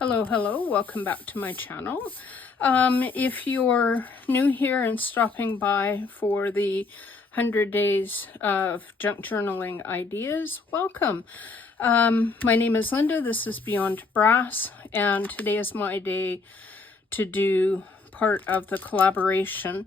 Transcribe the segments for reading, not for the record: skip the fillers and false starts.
Hello, welcome back to my channel. If you're new here and stopping by for the 100 days of junk journaling ideas, welcome. My name is Linda, this is Beyond Brass, and today is my day to do part of the collaboration.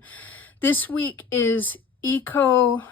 This week is eco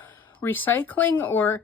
recycling, or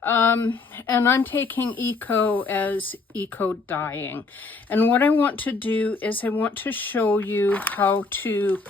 and I'm taking eco as eco dyeing. And what I want to do is I want to show you how to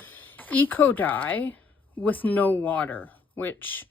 eco dye with no water, which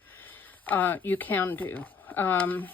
you can do. I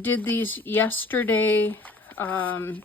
did these yesterday, and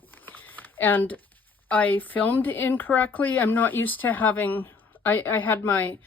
I filmed incorrectly. I'm not used to having, I had my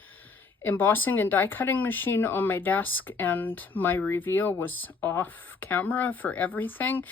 embossing and die cutting machine on my desk and my reveal was off camera for everything.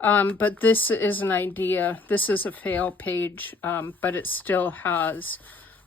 But this is an idea. This is a fail page, but it still has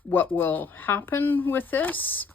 what will happen with this.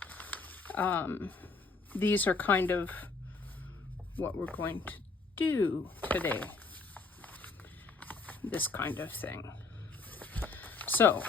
These are kind of what we're going to do today. This kind of thing. So,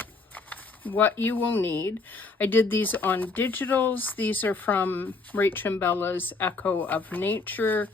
what you will need, I did these on digitals. These are from Rach and Bella's Echo of Nature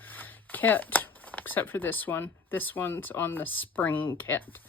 kit, except for this one. This one's on the spring kit.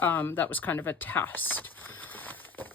That was kind of a test.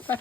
A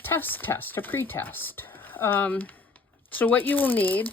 pretest. So what you will need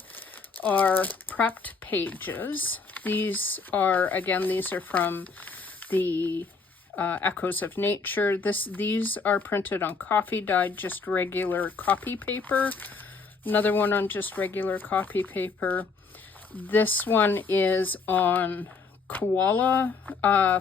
are prepped pages. These are, again, these are from the Echoes of Nature. These are printed on coffee dyed, just regular copy paper. Another one on just regular copy paper. This one is on koala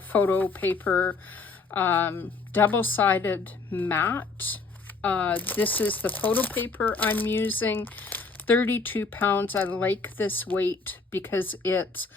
photo paper, double-sided matte. This is the photo paper I'm using, 32 pounds. I like this weight because it's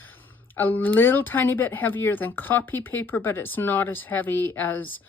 a little tiny bit heavier than copy paper, but it's not as heavy as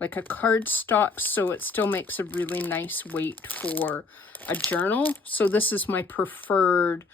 like a cardstock, so it still makes a really nice weight for a journal. So this is my preferred,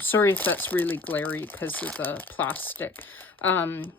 sorry if that's really glary because of the plastic. And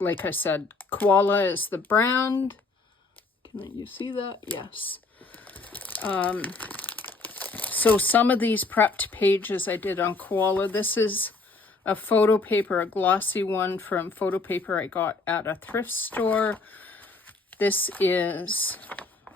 like I said, Koala is the brand. Can you see that? Yes. So some of these prepped pages I did on Koala. This is a photo paper, a glossy one from photo paper I got at a thrift store. This is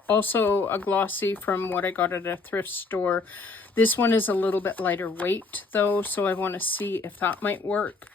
also a glossy from what I got at a thrift store. This one is a little bit lighter weight though, so I want to see if that might work.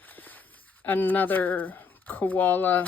Another Koala.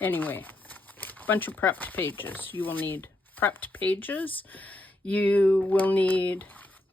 Anyway, bunch of prepped pages. You will need prepped pages. You will need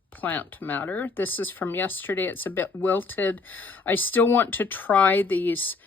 plant matter. This is from yesterday. It's a bit wilted. I still want to try these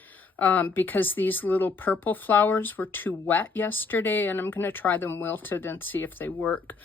because these little purple flowers were too wet yesterday, and I'm going to try them wilted and see if they work.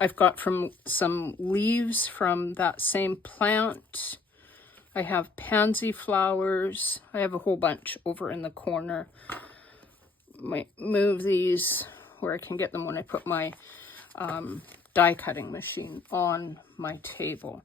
I've got from some leaves from that same plant. I have pansy flowers. I have a whole bunch over in the corner. Might move these where I can get them when I put my die cutting machine on my table.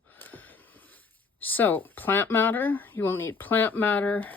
So plant matter, you will need plant matter.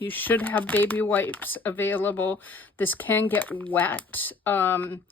You should have baby wipes available. This can get wet, and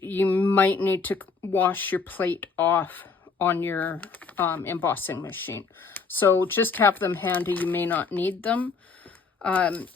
you might need to wash your plate off on your embossing machine. So just have them handy. You may not need them.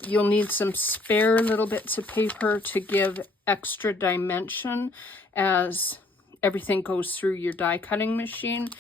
You'll need some spare little bits of paper to give extra dimension as everything goes through your die cutting machine,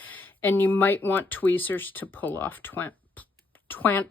and you might want tweezers to pull off plant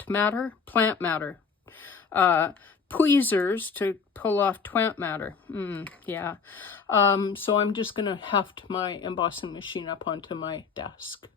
matter, tweezers to pull off plant matter. Yeah. So I'm just gonna heft my embossing machine up onto my desk.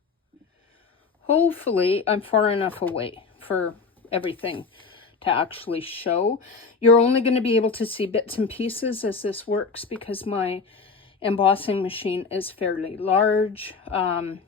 Hopefully I'm far enough away for everything to actually show. You're only going to be able to see bits and pieces as this works because my embossing machine is fairly large, and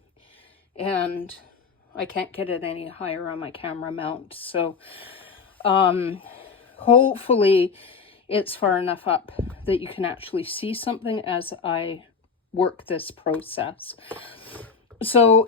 I can't get it any higher on my camera mount. So hopefully it's far enough up that you can actually see something as I work this process. So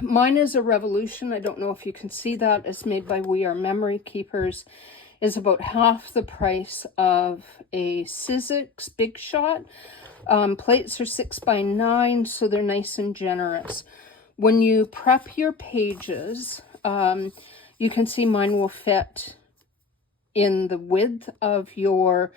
mine is a Revolution. I don't know if you can see that. It's made by We Are Memory Keepers. Is about half the price of a Sizzix Big Shot. Plates are 6x9, so they're nice and generous. When you prep your pages, you can see mine will fit in the width of your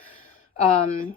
die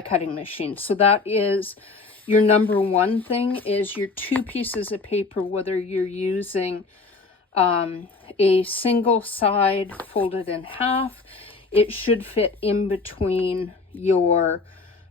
cutting machine. So that is your number one thing, is your 2 pieces of paper, whether you're using a single side folded in half, it should fit in between the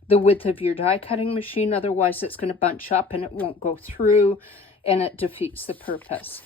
width of your die cutting machine. Otherwise it's going to bunch up and it won't go through and it defeats the purpose.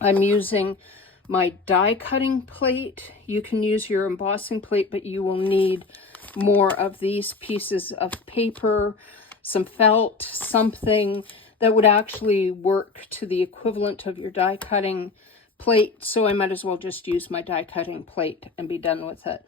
I'm using my die cutting plate. You can use your embossing plate, but you will need more of these pieces of paper, some felt, something that would actually work to the equivalent of your die cutting plate. So I might as well just use my die cutting plate and be done with it.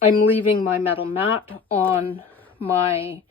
I'm leaving my metal mat on my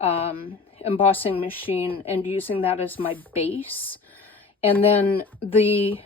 embossing machine and using that as my base. And then the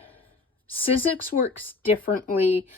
Sizzix works differently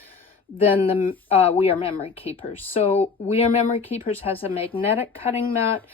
than the We Are Memory Keepers. So We Are Memory Keepers has a magnetic cutting mat.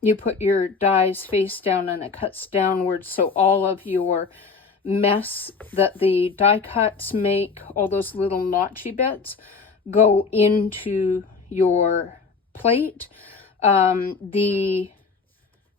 You put your dies face down and it cuts downwards, so all of your mess that the die cuts make, all those little notchy bits, go into your plate. The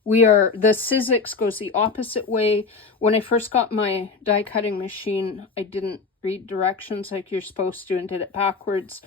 Sizzix goes the opposite way. When I first got my die cutting machine, I didn't read directions like you're supposed to and did it backwards.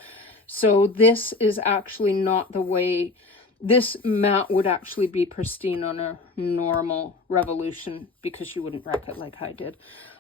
So this is actually not the way. This mat would actually be pristine on a normal Revolution because you wouldn't wreck it like I did.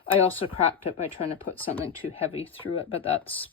I also cracked it by trying to put something too heavy through it, but that's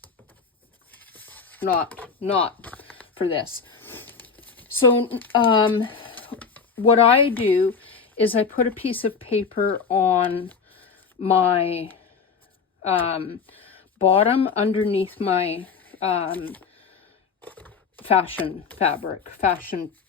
not for this. So what I do is I put a piece of paper on my bottom underneath my fashion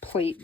plate,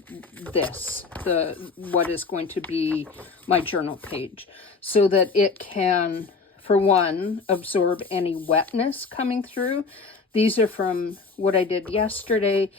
what is going to be my journal page, so that it can, for one, absorb any wetness coming through. These are from what I did yesterday,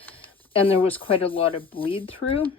and there was quite a lot of bleed through.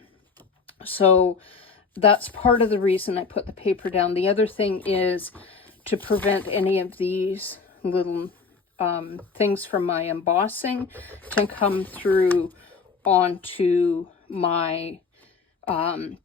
So that's part of the reason I put the paper down. The other thing is to prevent any of these little things from my embossing to come through onto my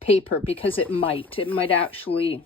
paper, because it might actually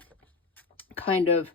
kind of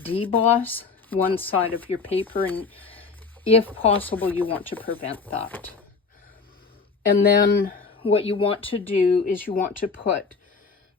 deboss one side of your paper, and if possible you want to prevent that. And then what you want to do is you want to put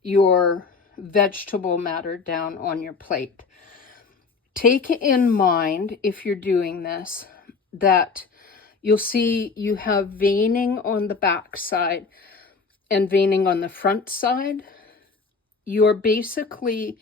your vegetable matter down on your plate. Take in mind, if you're doing this, that you'll see you have veining on the back side and veining on the front side. You're basically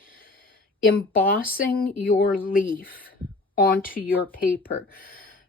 embossing your leaf onto your paper.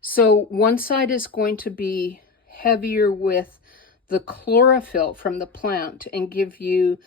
So one side is going to be heavier with the chlorophyll from the plant and give you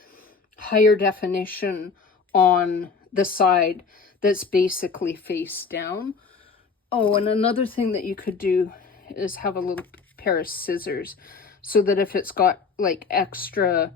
higher definition on the side that's basically face down. Oh, and another thing that you could do is have a little pair of scissors, so that if it's got like extra,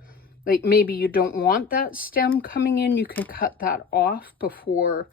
like maybe you don't want that stem coming in, you can cut that off before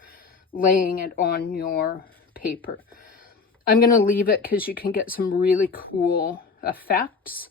laying it on your paper. I'm going to leave it because you can get some really cool effects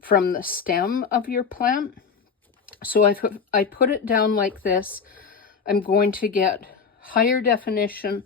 from the stem of your plant. So I put it down like this. I'm going to get higher definition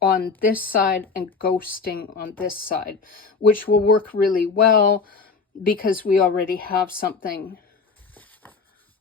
on this side and ghosting on this side, which will work really well because we already have something,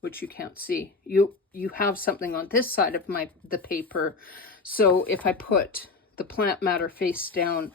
which you can't see. You have something on this side of the paper. So if I put the plant matter face down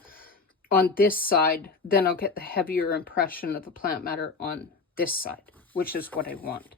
on this side, then I'll get the heavier impression of the plant matter on this side, which is what I want.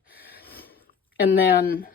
And then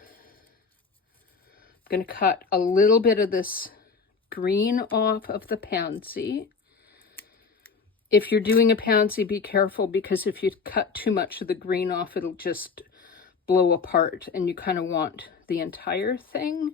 I'm going to cut a little bit of this green off of the pansy. If you're doing a pansy, be careful, because if you cut too much of the green off, it'll just blow apart, and you kind of want the entire thing.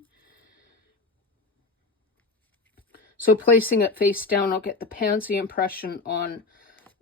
So placing it face down, I'll get the pansy impression on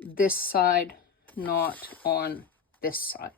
this side, not on this side.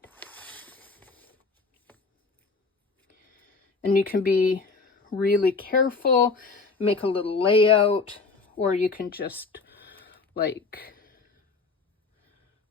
And you can be really careful, make a little layout, or you can just like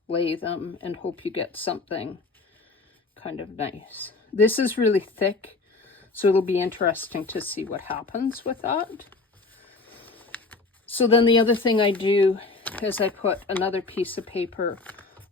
lay them and hope you get something kind of nice. This is really thick, so it'll be interesting to see what happens with that. So then the other thing I do is I put another piece of paper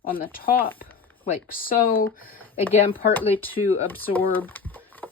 on the top, like so. Again, partly to absorb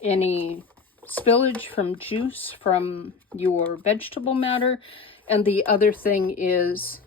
any spillage from juice from your vegetable matter. And the other thing is,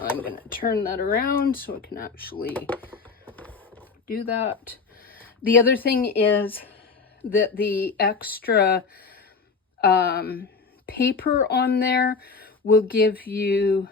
I'm going to turn that around so I can actually do that. The other thing is that the extra paper on there will give you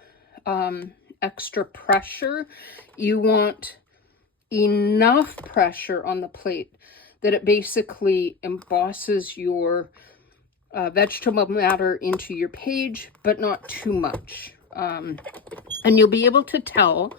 extra pressure. You want enough pressure on the plate that it basically embosses your vegetable matter into your page, but not too much. And you'll be able to tell,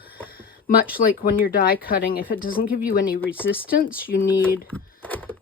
much like when you're die cutting, if it doesn't give you any resistance, you need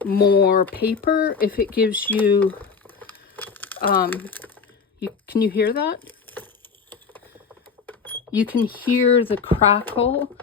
more paper. If it gives you, can you hear that? You can hear the crackle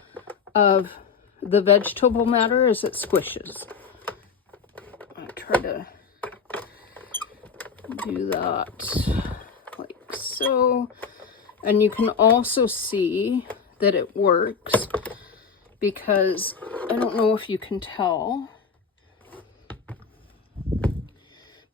of the vegetable matter as it squishes. I'll try to do that like so. And you can also see that it works because I don't know if you can tell,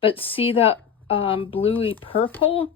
but see that bluey purple?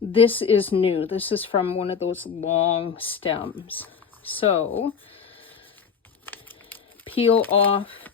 This is new. This is from one of those long stems. So peel off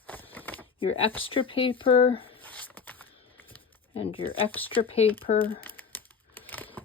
your extra paper and your extra paper,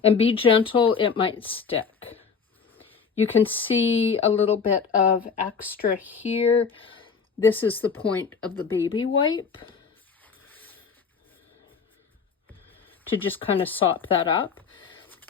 and be gentle, it might stick. You can see a little bit of extra here. This is the point of the baby wipe to just kind of sop that up.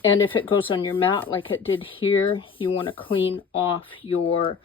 And if it goes on your mat like it did here, you want to clean off your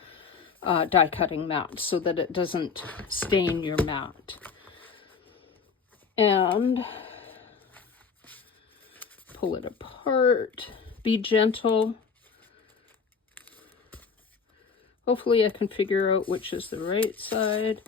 die cutting mat so that it doesn't stain your mat. And pull it apart. Be gentle. Hopefully I can figure out which is the right side.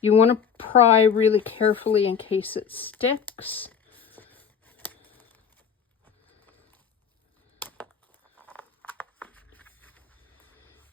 You want to pry really carefully in case it sticks.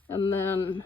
And then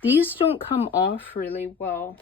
these don't come off really well.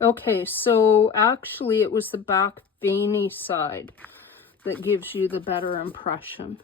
Okay, so actually it was the back veiny side that gives you the better impression.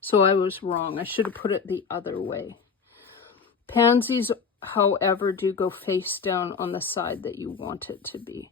So I was wrong. I should have put it the other way. Pansies, however, do go face down on the side that you want it to be.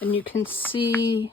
And you can see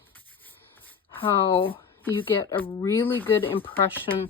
how you get a really good impression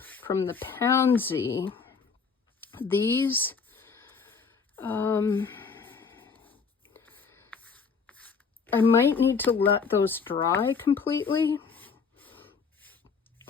from the pansy. These, I might need to let those dry completely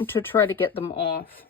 to try to get them off.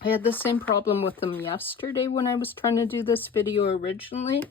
I had the same problem with them yesterday when I was trying to do this video originally.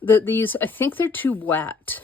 That these, I think they're too wet.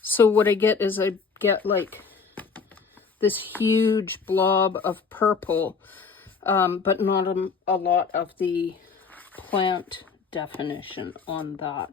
So what I get is I get like this huge blob of purple, but not a lot of the plant definition on that.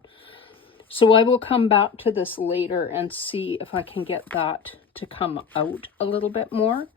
So I will come back to this later and see if I can get that to come out a little bit more.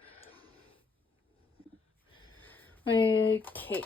Okay,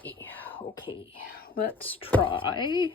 let's try.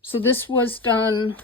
So this was done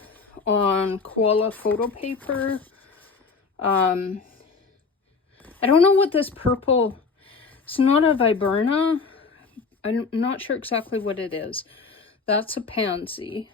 on koala photo paper. I don't know what this purple, it's not a Viberna. I'm not sure exactly what it is. That's a pansy.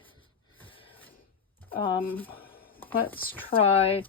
Let's try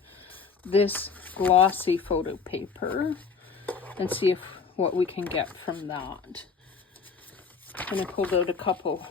this glossy photo paper and see if what we can get from that. And I pulled out a couple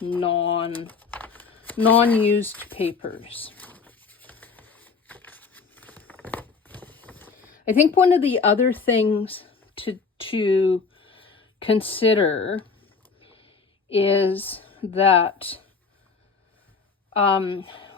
non-used papers. I think one of the other things to consider is that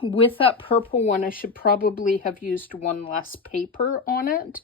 with that purple one, I should probably have used one less paper on it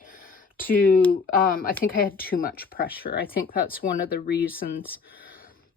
I think I had too much pressure. I think that's one of the reasons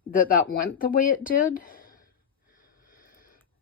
that went the way it did.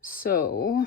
So,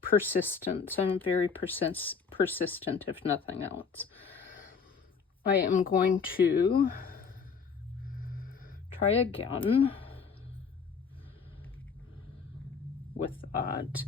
persistence. I'm very persistent, if nothing else. I am going to try again with that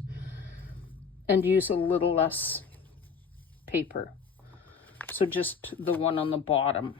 and use a little less paper. So just the one on the bottom.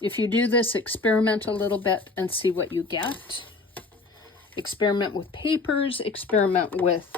If you do this, experiment a little bit and see what you get. Experiment with papers, experiment with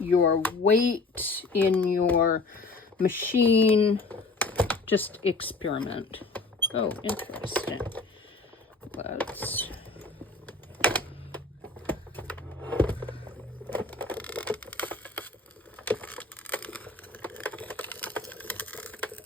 your weight in your machine. Just experiment. Oh, interesting. Let's...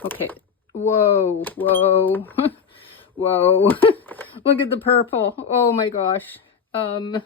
Okay. Whoa, whoa, whoa. Look at the purple. Oh my gosh. And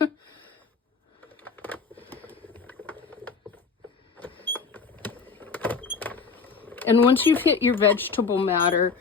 once you've hit your vegetable matter,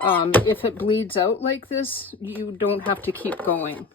if it bleeds out like this, you don't have to keep going.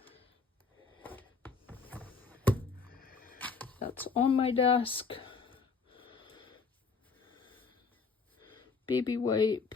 That's on my desk. Baby wipe.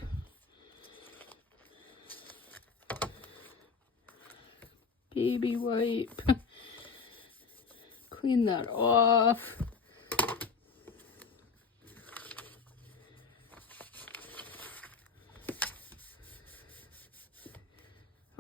Baby wipe. Clean that off.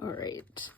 All right.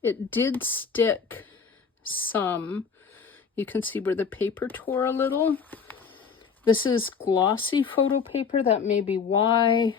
It did stick some. You can see where the paper tore a little. This is glossy photo paper. That may be why.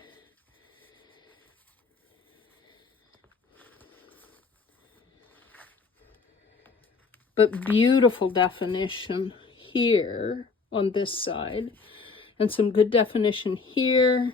But beautiful definition here on this side. And some good definition here.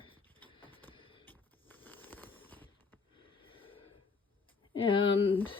And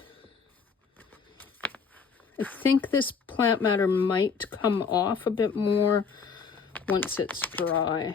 I think this plant matter might come off a bit more once it's dry.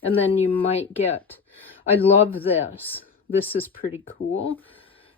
And then you might get, I love this. This is pretty cool.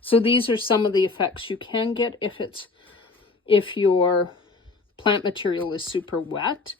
So these are some of the effects you can get if your plant material is super wet,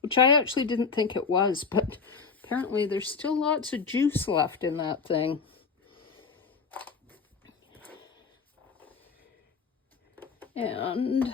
which I actually didn't think it was, but apparently there's still lots of juice left in that thing. And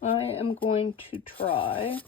I am going to try,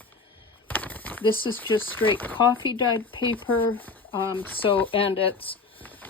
this is just straight coffee dyed paper, and it's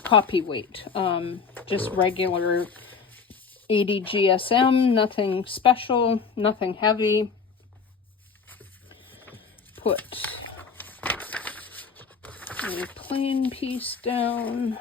copy weight, just regular 80 GSM, nothing special, nothing heavy. Put a plain piece down.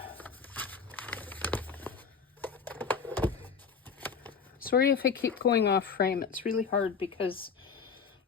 Sorry if I keep going off frame. It's really hard because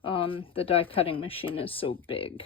the die cutting machine is so big.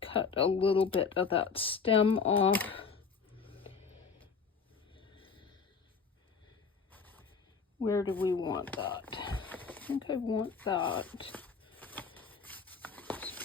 Cut a little bit of that stem off. Where do we want that? I think I want that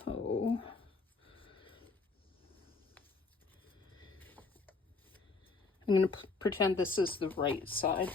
So I'm going to pretend this is the right side.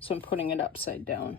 So I'm putting it upside down.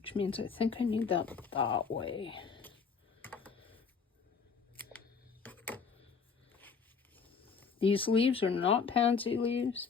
Which means I think I need that way. These leaves are not pansy leaves.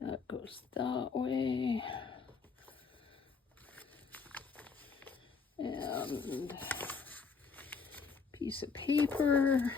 That goes that way. And piece of paper.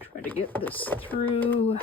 Try to get this through.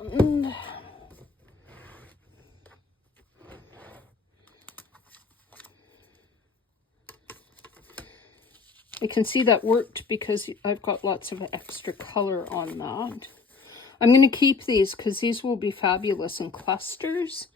And I can see that worked because I've got lots of extra color on that. I'm going to keep these because these will be fabulous in clusters.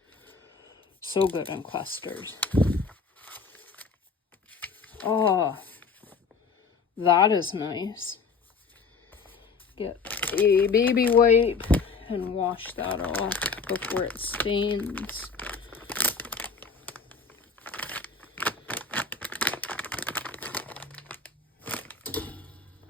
So good in clusters. Oh, that is nice. Get a baby wipe and wash that off before it stains.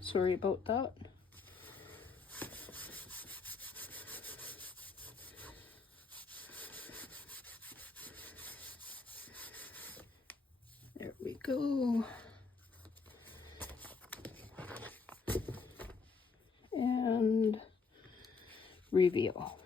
Sorry about that. There we go. And reveal.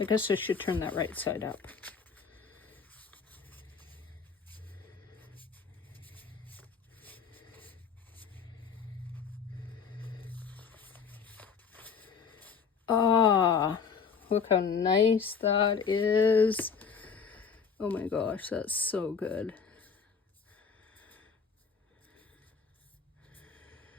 I guess I should turn that right side up. Ah, look how nice that is. Oh my gosh, that's so good.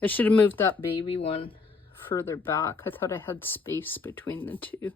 I should have moved that baby one further back. I thought I had space between the two.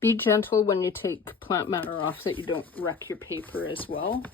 Be gentle when you take plant matter off that you don't wreck your paper as well.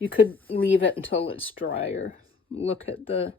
You could leave it until it's drier. Look at the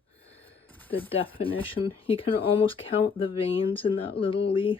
definition. You can almost count the veins in that little leaf.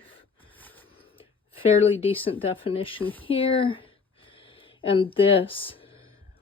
Fairly decent definition here. And this,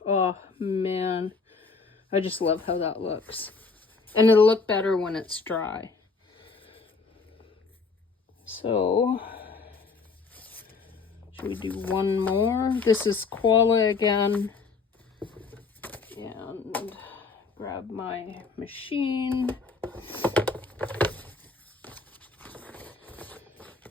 oh man, I just love how that looks. And it'll look better when it's dry. So, should we do one more? This is koala again. And grab my machine.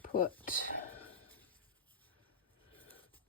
Put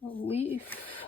a leaf.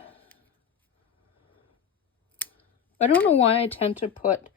I don't know why I tend to put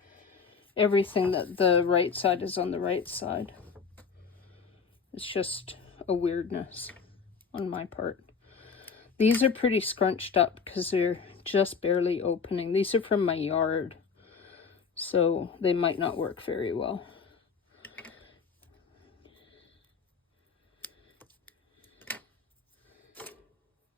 everything that the right side is on the right side. It's just a weirdness on my part. These are pretty scrunched up because they're just barely opening. These are from my yard, so they might not work very well.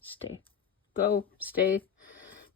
Stay. Go. Stay.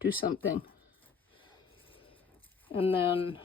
Do something. And then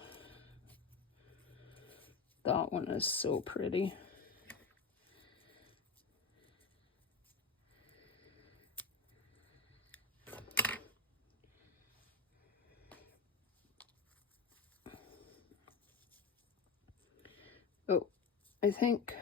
that one is so pretty. Oh, I think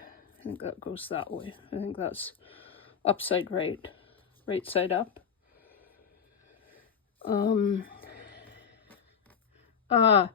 that goes that way. I think that's upside right side up. I'm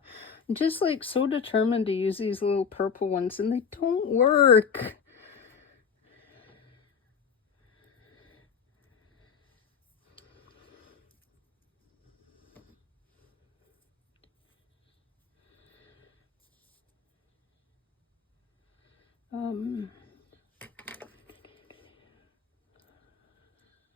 just like so determined to use these little purple ones and they don't work.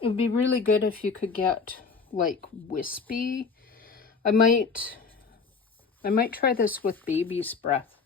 It would be really good if you could get like wispy. I might try this with baby's breath.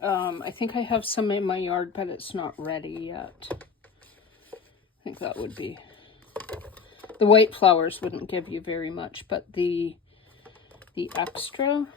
I think I have some in my yard, but it's not ready yet. I think that would be... The white flowers wouldn't give you very much, but the extra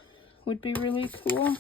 would be really cool.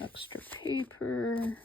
Extra paper.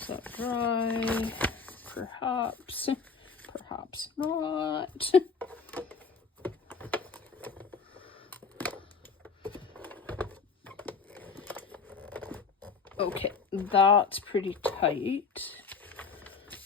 Is that dry? Perhaps. Perhaps not. Okay, that's pretty tight.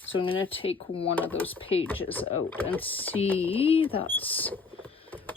So I'm going to take one of those pages out and see. That's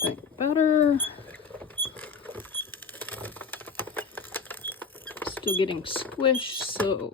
like better. Still getting squished, so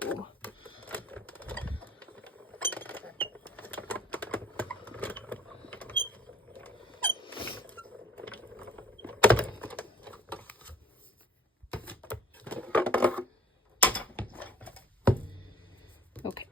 okay.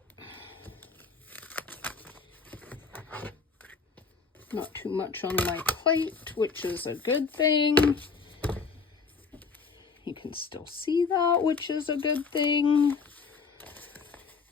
Not too much on my plate, which is a good thing. You can still see that, which is a good thing.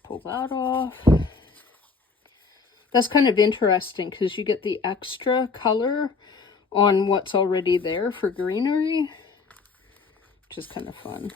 Pull that off. That's kind of interesting because you get the extra color on what's already there for greenery, which is kind of fun.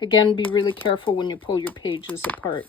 Again, be really careful when you pull your pages apart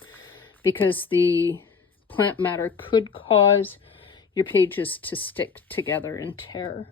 because the plant matter could cause your pages to stick together and tear.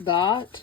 That.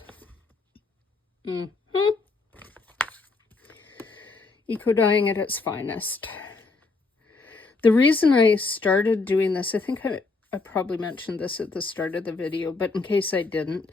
Eco dyeing at its finest. The reason I started doing this, I think I probably mentioned this at the start of the video, but in case I didn't,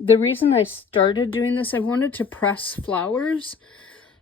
the reason I started doing this, I wanted to press flowers.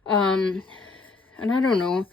And I don't know,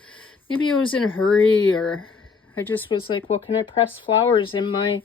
maybe I was in a hurry or I just was like, well, can I press flowers in my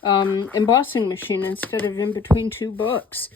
embossing machine instead of in between two books,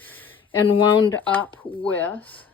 and wound up with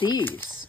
these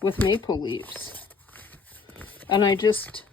with maple leaves. And I just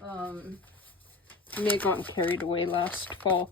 may have gotten carried away last fall,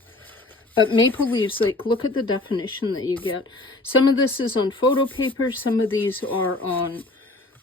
but maple leaves, like, look at the definition that you get. Some of this is on photo paper, some of these are on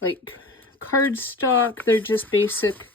like cardstock. They're just basic,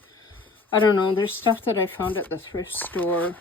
I don't know, there's stuff that I found at the thrift store.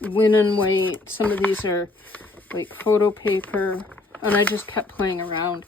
Linen weight. Some of these are like photo paper. And I just kept playing around.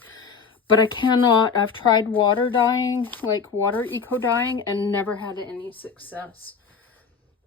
But I cannot, I've tried water dyeing, like water eco dyeing, and never had any success.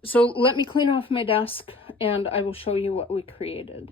So let me clean off my desk and I will show you what we created.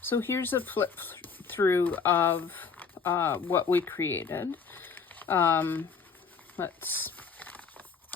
So here's a flip through of what we created. Let's,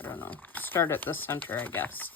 I don't know, start at the center, I guess.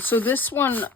So this one,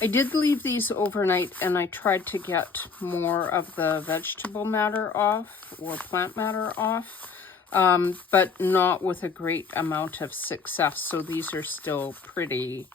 I did leave these overnight and I tried to get more of the vegetable matter off or plant matter off, but not with a great amount of success. So these are still pretty,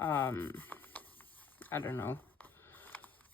I don't know,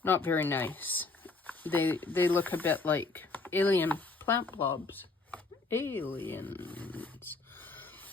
not very nice. They look a bit like alien plant blobs. Aliens.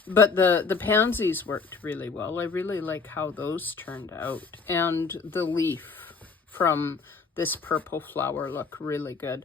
But the pansies worked really well. I really like how those turned out. And the leaf from this purple flower look really good.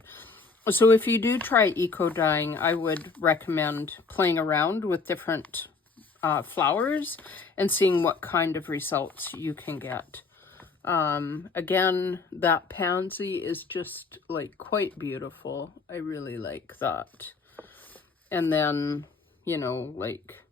So if you do try eco dyeing, I would recommend playing around with different flowers and seeing what kind of results you can get. Again, that pansy is just like quite beautiful. I really like that. And then, you know, like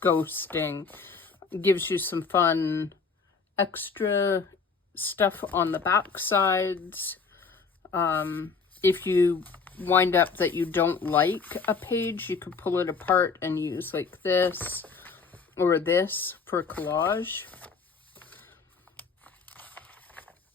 ghosting gives you some fun extra stuff on the back sides. If you wind up that you don't like a page, you could pull it apart and use like this or this for collage.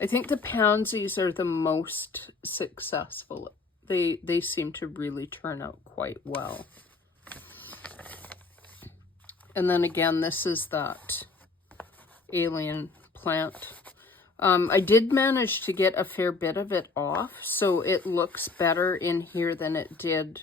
I think the pansies are the most successful. They seem to really turn out quite well. And then again, this is that alien plant. I did manage to get a fair bit of it off, so it looks better in here than it did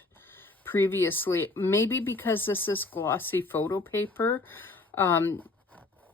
previously. Maybe because this is glossy photo paper,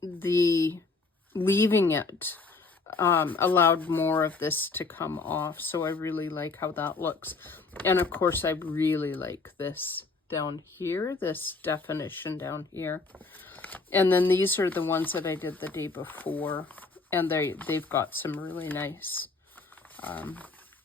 the leaving it allowed more of this to come off, so I really like how that looks. And of course, I really like this down here, this definition down here. And then these are the ones that I did the day before, and they've got some really nice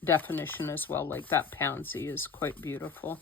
definition as well. Like that pansy is quite beautiful.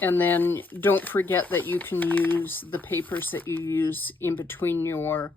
And then don't forget that you can use the papers that you use in between your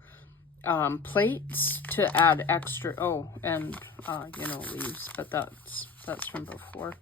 plates to add extra, you know, leaves, but that's from before.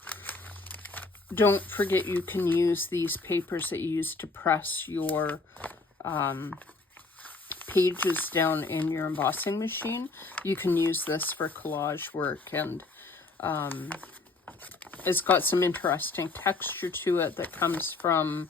Don't forget you can use these papers that you use to press your pages down in your embossing machine. You can use this for collage work, and it's got some interesting texture to it that comes from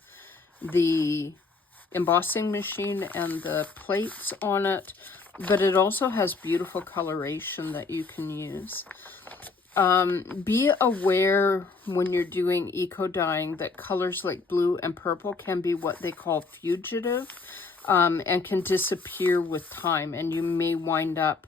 the embossing machine and the plates on it, but it also has beautiful coloration that you can use. Be aware when you're doing eco dyeing that colors like blue and purple can be what they call fugitive, and can disappear with time, and you may wind up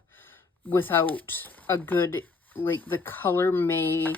without a good, like the color may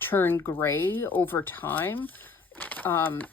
turn gray over time.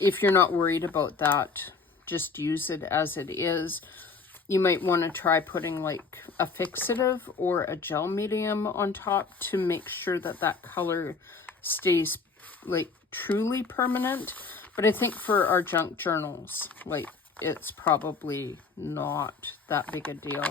If you're not worried about that, just use it as it is. You might want to try putting like a fixative or a gel medium on top to make sure that that color stays like truly permanent. But I think for our junk journals, like it's probably not that big a deal.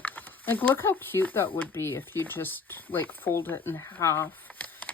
Like look how cute that would be if you just like fold it in half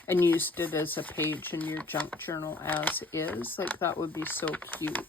and used it as a page in your junk journal as is. Like that would be so cute.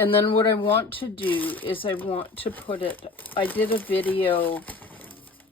And then what I want to do is I want to put it, I did a video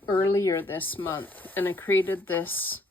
earlier this month and I created this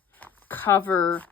cover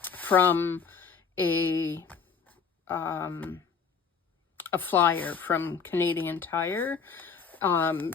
from a flyer from Canadian Tire, and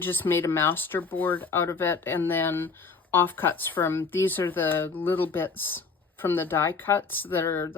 just made a master board out of it, and then offcuts from, these are the little bits from the die cuts that are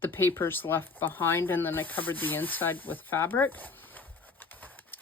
the papers left behind, and then I covered the inside with fabric.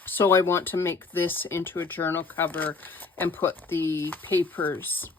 So I want to make this into a journal cover and put the papers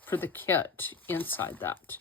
for the kit inside that.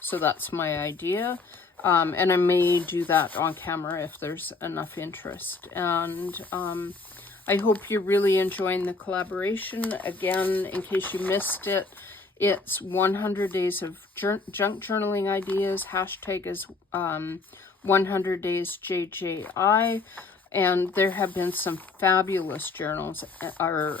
So that's my idea. And I may do that on camera if there's enough interest. And I hope you're really enjoying the collaboration. Again, in case you missed it, it's 100 days of junk journaling ideas. Hashtag is 100 days JJI. And there have been some fabulous journals, or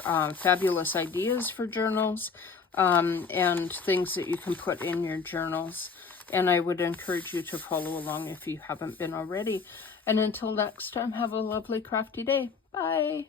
fabulous ideas for journals, and things that you can put in your journals. And I would encourage you to follow along if you haven't been already. And until next time, have a lovely crafty day. Bye.